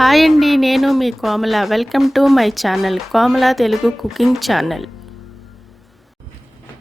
Hi అండి, నేను మీ Komala. Welcome to my channel Komala Telugu cooking channel.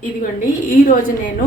ఇదిగోండి, ఈరోజు నేను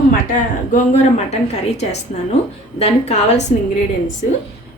గోంగూర మటన్ కర్రీ చేస్తున్నాను. దానికి కావాల్సిన ఇంగ్రీడియంట్స్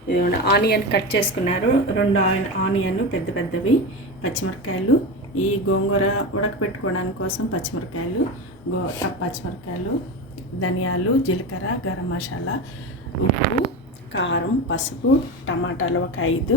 ఇదిగోండి. ఆనియన్ కట్ చేసుకున్నారు, 2 ఆనియన్ పెద్ద పెద్దవి, పచ్చిమిరపకాయలు, ఈ గోంగూర ఉడకపెట్టుకోవడానికి కోసం పచ్చిమిరపకాయలు, ధనియాలు, జీలకర్ర, గరం మసాలా, ఉప్పు, కారం, పసుపు, టమాటాలు ఒక 5,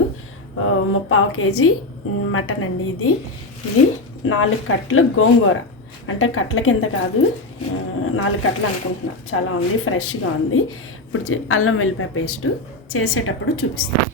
3/4 కేజీ మటన్ అండి. ఇది 4 కట్టలు గోంగూర, అంటే కట్టల కింద కాదు, 4 కట్టలు అనుకుంటున్నా. చాలా ఉంది, ఫ్రెష్గా ఉంది. ఇప్పుడు అల్లం వెల్లిపాయ పేస్టు చేసేటప్పుడు చూపిస్తాను.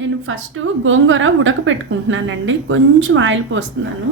నేను ఫస్ట్ గోంగూర ఉడకపెట్టుకుంటున్నానండి. కొంచెం ఆయిల్ పోస్తున్నాను.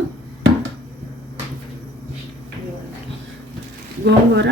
గోంగూర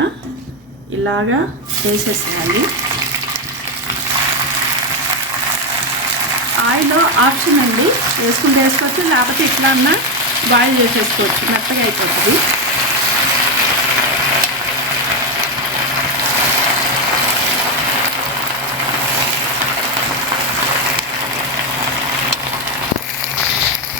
ఇలాగా వేసేసేయాలి. ఆయిల్ ఆప్షన్ అండి, వేసుకుంటే వేసుకోవచ్చు, లేకపోతే ఇట్లా అన్నా బాయిల్ చేసేసుకోవచ్చు, మెత్తగా అయిపోతుంది.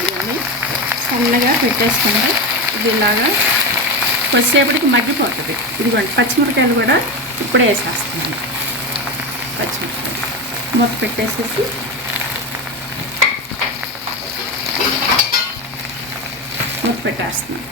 ఇవన్నీ సన్నగా పెట్టేసుకుంటే ఇది ఇలాగా కొద్దిసేపటికి మగ్గిపోతుంది. ఇదిగోండి, పచ్చిమిరపకాయలు కూడా ఇప్పుడే వేసేస్తున్నాను. పచ్చిమిరపకాయలు మూత పెట్టేసేసి మూత పెట్టేస్తున్నాను.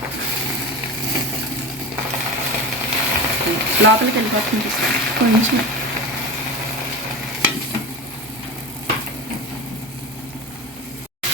లోపలికి వెళ్ళిపోతుంది కొంచెం.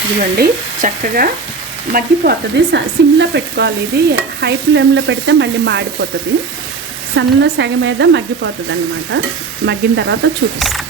ఇదిగోండి, చక్కగా మగ్గిపోతుంది. సిమ్లో పెట్టుకోవాలి. ఇది హై ఫ్లేమ్లో పెడితే మళ్ళీ మాడిపోతుంది. సన్న సెగ మీద మగ్గిపోతుంది అన్నమాట. మగ్గిన తర్వాత చూపిస్తాను.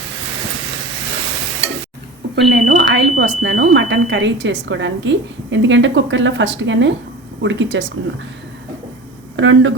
ఇప్పుడు నేను ఆయిల్ పోస్తున్నాను మటన్ కర్రీ చేసుకోవడానికి. ఎందుకంటే కుక్కర్లో ఫస్ట్గానే ఉడికిచ్చేసుకున్నాను. 2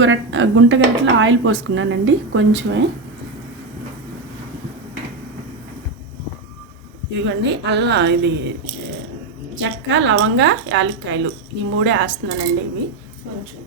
గుంట గంటల ఆయిల్ పోసుకున్నానండి, కొంచెమే. ఇదిగోండి, ఇది చెక్క, లవంగ, యాలక్కాయలు, ఈ 3 వేస్తున్నానండి. ఇవి కొంచెం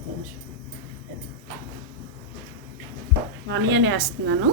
ఆనియన్ వేస్తున్నాను.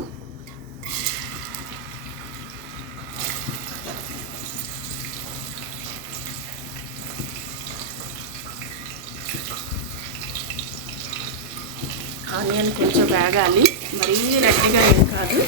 ఆనియన్ కొంచెం వేగాలి, మరీ రెడ్గా ఏం కాదు,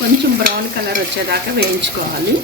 కొంచెం బ్రౌన్ కలర్ వచ్చేదాకా వేయించుకోవాలి.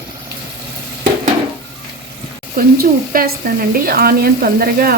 కొంచెం ఉప్పు వేస్తానండి, ఆనియన్ తొందరగా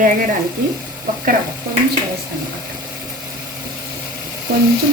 వేగడానికి. ఒక్క రవ్వ కొంచెం వేస్తాను అన్నమాట. కొంచెం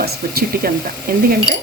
పసుపు, చిటికంతా, ఎందుకంటే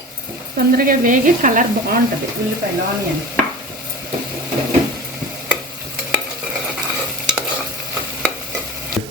తొందరగా వేగి కలర్ బాగుంటుంది ఉల్లిపాయలు, ఆనియన్.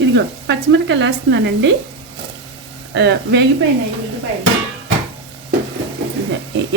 ఇదిగో పచ్చిమిరపకాయలు వేస్తున్నానండి. వేగిపోయినాయి ఉల్లిపాయలు.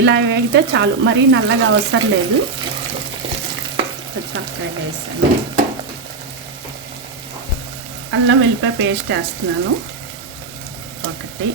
ఇలా వేగితే చాలు, మరీ నల్లగా అవసరం లేదు. పచ్చిమిరపకాయలు వేసాను. అల్లం వెల్లిపాయ పేస్ట్ వేస్తున్నాను 1, 2,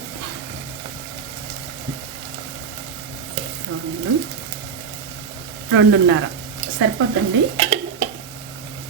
2.5 సరిపోద్దండి.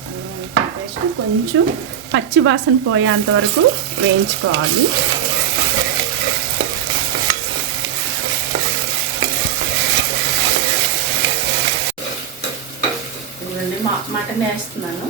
అల్లం వెల్లిపాయ పేస్ట్ కొంచెం పచ్చి వాసన పోయేంత వరకు వేయించుకోవాలి. మటన్ వేస్తున్నాను.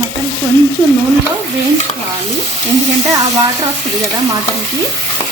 మటన్ కొంచెం నూనెలో వేయించుకోవాలి, ఎందుకంటే ఆ వాటర్ వస్తుంది కదా మటన్కి,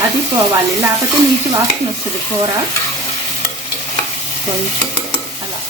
అది పోవాలి, లేకపోతే నీటి వాసన వస్తుంది కూర. కొంచెం అలా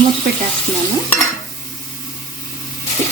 మూత పెట్టేస్తున్నాను.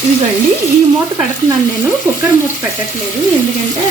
ఇదిగోండి, ఈ మూత పెడుతున్నాను నేను, కుక్కర్ మూత పెట్టట్లేదు. ఎందుకంటే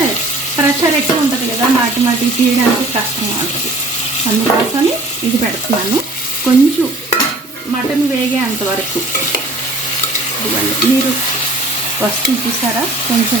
ప్రెషర్ ఎక్కువ ఉంటుంది కదా, మాటి తీయడానికి కష్టంగా ఉంటుంది. అందుకోసమని ఇది పెడుతున్నాను. కొంచెం మటన్ వేగేంతవరకు. ఇదిగోండి, మీరు వస్తుంది చూసారా, కొంచెం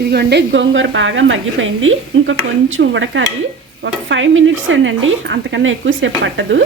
ఇదిగోండి గోంగూర బాగా మగ్గిపోయింది. ఇంకా కొంచెం ఉడకాలి, ఒక 5 మినిట్స్ అండి, అంతకన్నా ఎక్కువసేపు పట్టదు.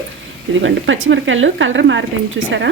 ఇదిగోండి పచ్చిమిరకాయలు కలర్ మారిపోయింది చూసారా,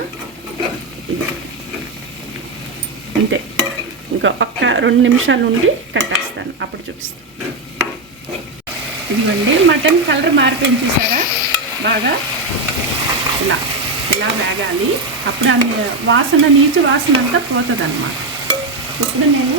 అంతే. ఇంకా ఒక్క 2 నిమిషాలు ఉండి కట్టేస్తాను, అప్పుడు చూపిస్తాను. ఇదిగోండి మటన్ కలర్ మారిపోయింది చూసారా, బాగా ఇలా ఇలా వేగాలి. అప్పుడు ఆ వాసన, నీచు వాసన అంతా పోతుంది అన్నమాట. ఇప్పుడు నేను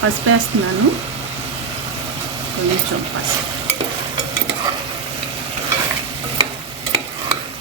పసుపు వేస్తున్నాను, కొంచెం పసుపు.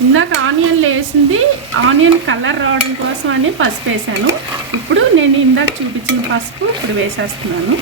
ఇందాక ఆనియన్లు వేసింది, ఆనియన్ కలర్ రావడం కోసం అని పసుపు వేసాను. ఇప్పుడు నేను ఇందాక చూపించిన పసుపు ఇప్పుడు వేసేస్తున్నాను.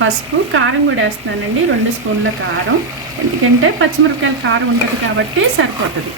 పసుపు, కారం కూడా వేస్తున్నానండి, 2 స్పూన్ల కారం. ఎందుకంటే పచ్చిమిరపకాయల కారం ఉంటుంది కాబట్టి సరిపోతుంది.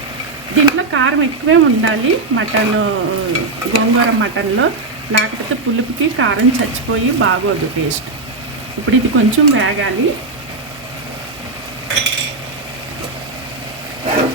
దీంట్లో కారం ఎక్కువే ఉండాలి మటన్, గోంగూర మటన్లో, లేకపోతే పులుపుకి కారం చచ్చిపోయి బాగోదు టేస్ట్. ఇప్పుడు ఇది కొంచెం వేగాలి,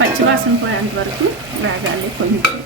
పచ్చివాసన పోయేంత వరకు వేగాలి కొంచెం.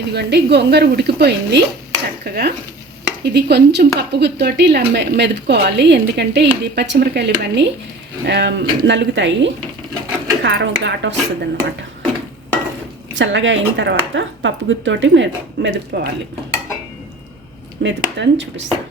ఇదిగోండి గోంగూర ఉడికిపోయింది చక్కగా. ఇది కొంచెం పప్పు గుత్తోటి ఇలా మెదుపుకోవాలి, ఎందుకంటే ఇది పచ్చిమిరకాయలు ఇవన్నీ నలుగుతాయి, కారం ఘాటు వస్తుంది అన్నమాట. చల్లగా అయిన తర్వాత పప్పు గుత్తోటి మెదుపుకోవాలి. మెదుపుతాను, చూపిస్తాను.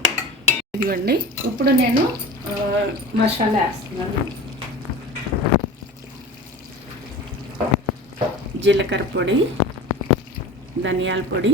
ఇదిగోండి ఇప్పుడు నేను మసాలా వేస్తున్నాను. జీలకర్ర పొడి, ధనియాల పొడి,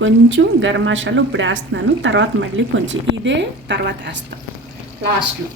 కొంచెం గరం మసాలా ఇప్పుడు వేస్తున్నాను. తర్వాత మళ్ళీ కొంచెం ఇదే తర్వాత వేస్తాను లాస్ట్లో.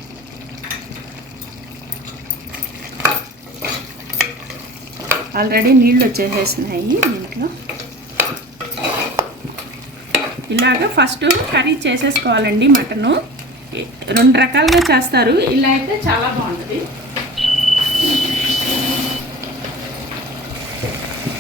ఆల్రెడీ నీళ్ళు వచ్చేసేసినాయి దీంట్లో. ఇలాగ ఫస్ట్ కర్రీ చేసేసుకోవాలండి. మటను 2 రకాలుగా చేస్తారు, ఇలా అయితే చాలా బాగుంటుంది.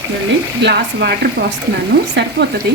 చూడండి గ్లాస్ వాటర్ పోస్తున్నాను, సరిపోతుంది.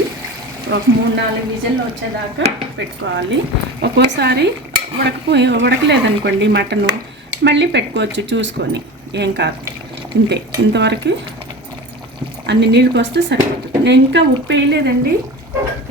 ఒక 3-4 విజిల్లు వచ్చేదాకా పెట్టుకోవాలి. ఒక్కోసారి ఉడకలేదనుకోండి మటను, మళ్ళీ పెట్టుకోవచ్చు చూసుకొని, ఏం కాదు. ఇంతే, ఇంతవరకు అన్ని నీళ్ళు పోస్తే సరిపోతుంది. నేను ఇంకా ఉప్పు వేయలేదండి,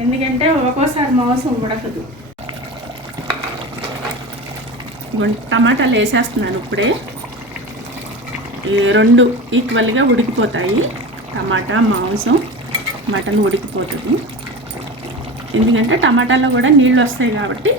ఎందుకంటే ఒక్కోసారి మాంసం ఉడకదు. టమాటాలు వేసేస్తున్నాను ఇప్పుడే, 2 ఈక్వల్గా ఉడికిపోతాయి. టమాటా, మాంసం, మటన్ ఉడికిపోతుంది. ఎందుకంటే టమాటాలో కూడా నీళ్ళు వస్తాయి కాబట్టి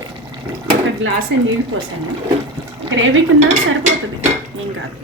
1 గ్లాసే నీళ్ళు పోసాను. గ్రేవీ కింద సరిపోతుంది, ఏం కాదు.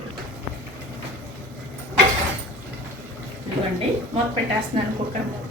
ఇదిగోండి మూత పెట్టేస్తున్నాను, కుక్కర్ మూత.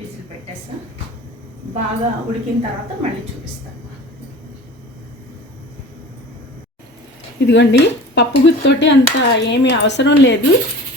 విజిల్ పెట్టేస్తా, బాగా ఉడికిన తర్వాత మళ్ళీ చూపిస్తాను. ఇదిగోండి పప్పు గుత్తోటి అంత ఏమీ అవసరం లేదు,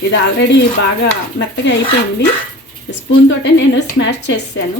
ఇది ఆల్రెడీ బాగా మెత్తగా అయిపోయింది. స్పూన్ తోటే నేను స్మాష్ చేసాను.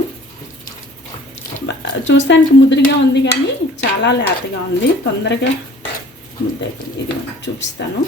చూస్తానికి ముద్రగా ఉంది కానీ చాలా లేతగా ఉంది, తొందరగా ముద్ద అయిపోయింది. ఇది చూపిస్తాను,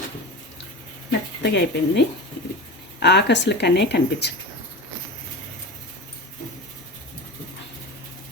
మెత్తగా అయిపోయింది. ఇది ఆకసలు కనే కనిపించదు.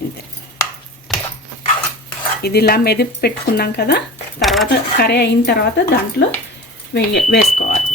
ఇంతే, ఇది ఇలా మెదిపి పెట్టుకున్నాం కదా, తర్వాత కర్రీ అయిన తర్వాత దాంట్లో వేసుకోవాలి.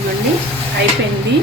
ఇవ్వండి అయిపోయింది,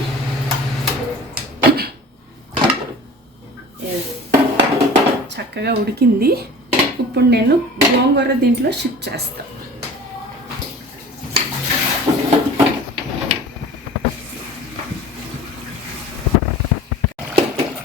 చక్కగా ఉడికింది. ఇప్పుడు నేను గోంగూర దీంట్లో షిఫ్ట్ చేస్తాను.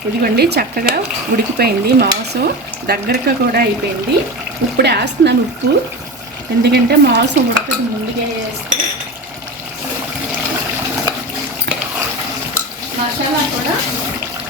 ఇదిగోండి చక్కగా ఉడికిపోయింది, మాంసం దగ్గరగా కూడా అయిపోయింది. ఇప్పుడు వేస్తున్నాను ఉప్పు, ఎందుకంటే మాంసం ఉడకదు ముందుగా వేస్తే. మసాలా కూడా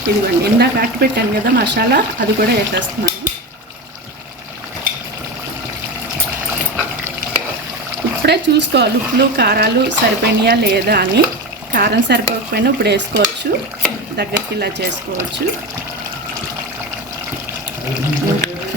ఇదిగోండి ఇందాక అట్టు పెట్టాను కదా మసాలా, అది కూడా వేసేస్తున్నాను. ఇప్పుడే చూసుకోవాలి ఉప్పులు కారాలు సరిపోయినాయా లేదా అని. కారం సరిపోకపోయినా ఇప్పుడు వేసుకోవచ్చు, దగ్గరికి ఇలా చేసుకోవచ్చు.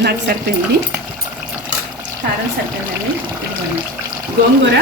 నాకు సరిపోయింది, కారం సరిపోయిందండి. గోంగూర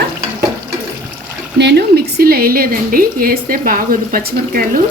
నేను మిక్సీలో వేయలేదండి, వేస్తే బాగోదు, పచ్చిమిరపకాయలు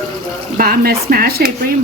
బాగా స్మాష్ అయిపోయి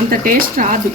అంత టేస్ట్ రాదు.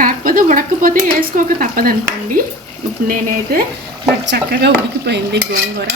కాకపోతే ఉడకపోతే వేసుకోక తప్పదనుకోండి. ఇప్పుడు నేనైతే నాకు చక్కగా ఉడికిపోయింది గోంగూర.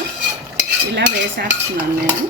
ఇలా వేసేస్తున్నాను నేను.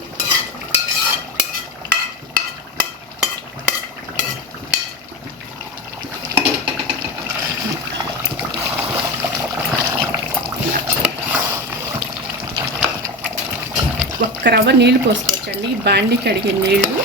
ఒక్క రవ్వ నీళ్ళు పోసుకోవచ్చండి. బాండి కడిగే నీళ్ళు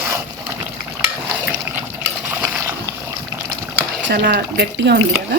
చాలా గట్టిగా ఉంది కదా,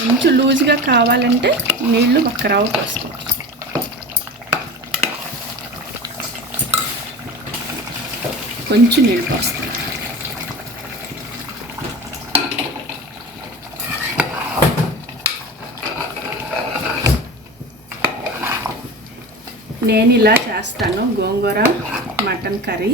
కొంచెం లూజ్గా కావాలంటే నీళ్ళు ఒక్క రవ్వ పోసుకోవచ్చు. కొంచెం నీళ్ళు పోస్తాను. నేను ఇలా చేస్తాను గోంగూర మటన్ కర్రీ.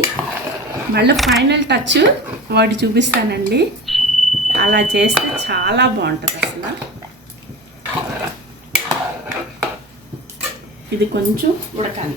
మళ్ళీ ఫైనల్ టచ్ వాటి చూపిస్తానండి. అలా చేస్తే చాలా బాగుంటుంది అసలు. ఇది కొంచెం ఉడకాలి,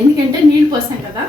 ఎందుకంటే నీళ్ళు పోసాం కదా,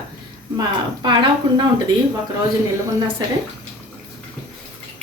పాడవకుండా ఉంటుంది. ఒకరోజు నిల్వన్నా సరే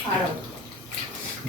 పాడవు.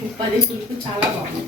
ఉప్పు అది పులుపు చాలా బాగుంది.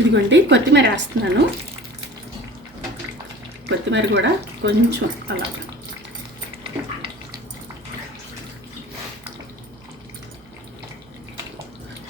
ఇదిగోండి కొత్తిమీర వేస్తున్నాను. కొత్తిమీర కూడా కొంచెం అలా.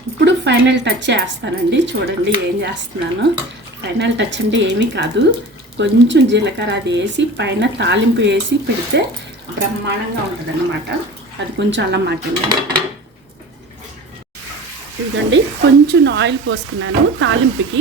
ఇప్పుడు ఫైనల్ టచ్ వేస్తానండి. చూడండి ఏం చేస్తున్నాను. ఫైనల్ టచ్ అంటే ఏమీ కాదు, కొంచెం జీలకర్ర అది వేసి పైన తాలింపు వేసి పెడితే బ్రహ్మాండంగా ఉంటుంది అన్నమాట. అది కొంచెం అలా మాకింది. ఇదిగోండి కొంచెం ఆయిల్ పోసుకున్నాను తాలింపుకి.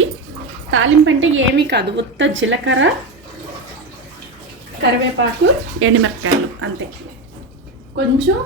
తాలింపు అంటే ఏమీ కాదు, ఉత్త జీలకర్ర, కరివేపాకు, ఎండుమిరపకాయలు అంతే. కొంచెం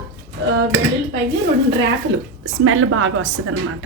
వెల్లుల్లిపాయి 2 రేకలు, స్మెల్ బాగా వస్తుంది అన్నమాట.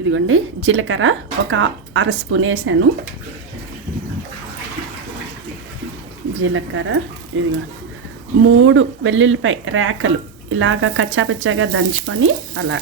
ఇదిగోండి జీలకర్ర ఒక 1/2 స్పూన్ వేసాను. జీలకర్ర, ఇదిగో 3 వెల్లుల్లిపాయ రేకలు ఇలాగా కచ్చాపచ్చాగా దంచుకొని, అలా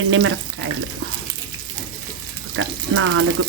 ఎండుమిరపకాయలు ఒక 4.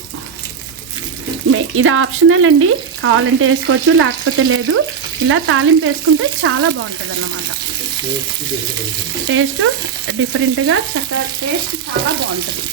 ఇది ఆప్షనల్ అండి, కావాలంటే వేసుకోవచ్చు లేకపోతే లేదు. ఇలా తాలింపు వేసుకుంటే చాలా బాగుంటుంది అన్నమాట. టేస్ట్ డిఫరెంట్గా చక్కగా టేస్ట్ చాలా బాగుంటుంది.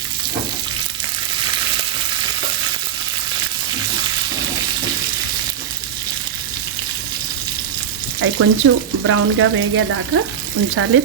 అవి కొంచెం బ్రౌన్గా వేగేదాకా ఉంచాలి.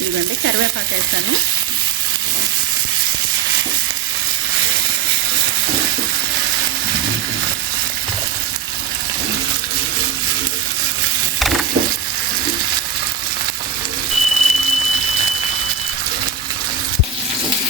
ఇదిగోండి కరివేపాకు వేసాను.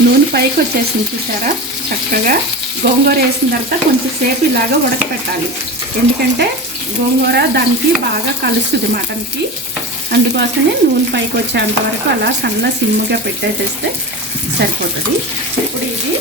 నూనె పైకి వచ్చేసింది చూసారా చక్కగా. గోంగూర వేసిన తర్వాత కొంచెం సేపు ఇలాగా ఉడకపెట్టాలి, ఎందుకంటే గోంగూర దానికి బాగా కలుస్తుంది మటన్కి. అందుకోసమే నూనె పైకి వచ్చేంత వరకు అలా సన్న సిమ్ముగా పెట్టేసేస్తే సరిపోతుంది. ఇప్పుడు ఇది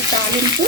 ఈ తాలింపు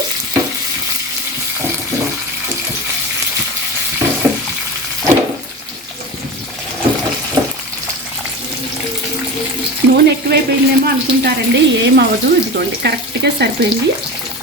నూనె ఎక్కువైపోయిందేమో అనుకుంటారండి, ఏమవ్వదు. ఇదిగోండి కరెక్ట్గా సరిపోయింది,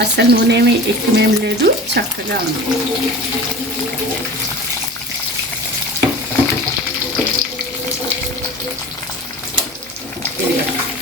అస్సలు నూనె ఏమి ఎక్కువేం లేదు, చక్కగా ఉంది.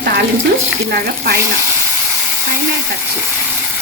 తాలింపు ఇలాగ ఫైనల్ టచ్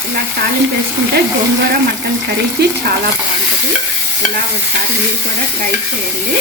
ఇలా తాలింపు వేసుకుంటే గోంగూర మటన్ కర్రీకి చాలా బాగుంటుంది. ఇలా ఒకసారి మీరు కూడా ట్రై చేయండి.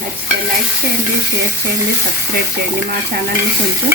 నచ్చితే లైక్ చేయండి, షేర్ చేయండి, సబ్స్క్రైబ్ చేయండి. మా ఛానల్ని కొంచెం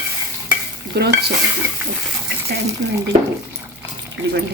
గ్రోత్ చేయండి. ఓకే, థ్యాంక్ యూ అండి. ఇదిగోండి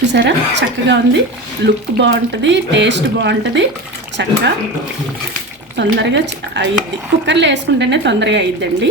చూసారా చక్కగా ఉంది. లుక్ బాగుంటుంది, టేస్ట్ బాగుంటుంది. చక్కగా తొందరగా అయ్యిద్ది. కుక్కర్లో వేసుకుంటేనే తొందరగా అయ్యిద్దండి.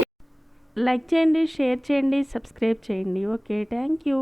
లైక్ చేయండి, షేర్ చేయండి, సబ్స్క్రైబ్ చేయండి. Okay, thank you.